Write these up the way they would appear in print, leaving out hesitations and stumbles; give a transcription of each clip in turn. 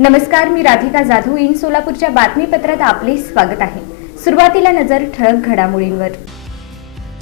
नमस्कार, मी राधिका जाधव. इन सोलापूरच्या बातमीपत्रात आपले स्वागत आहे. सुरुवातीला नजर ठळक घडामोडींवर.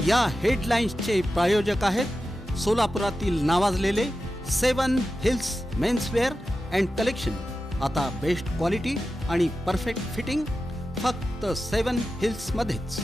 या हेडलाईन्सचे प्रायोजक आहेत सोलापुरातील नावाजलेले 7 हिल्स मेन्सवेअर अँड कलेक्शन. आता बेस्ट क्वालिटी आणि परफेक्ट फिटिंग फक्त 7 हिल्स मध्येच.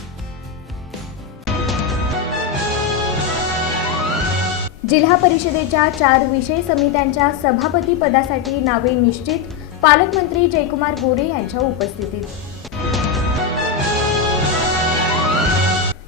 जिल्हा परिषदेच्या 4 विषय समित्यांच्या सभापती पदासाठी नावे निश्चित. पालकमंत्री जयकुमार गोरे यांच्या उपस्थितीत.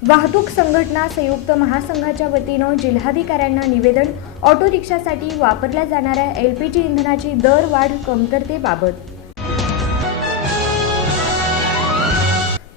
वाहतूक संघटना संयुक्त महासंघाच्या वतीनं जिल्हाधिकाऱ्यांना निवेदन. ऑटो रिक्षासाठी वापरल्या जाणाऱ्या LPG इंधनाची दरवाढ कमतरतेबाबत.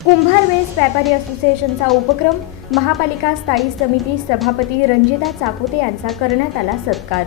कुंभार वेस व्यापारी असोसिएशनचा उपक्रम. महापालिका स्थायी समिती सभापती रंजिता चाकोते यांचा करण्यात आला सत्कार.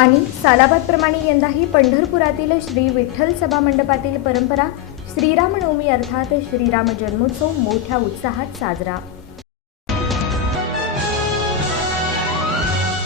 आणि सालाबादप्रमाणे यंदाही पंढरपुरातील श्री विठ्ठल सभा मंडपातील परंपरा श्रीरामनवमी अर्थात श्रीराम जन्मोत्सव मोठ्या उत्साहात साजरा.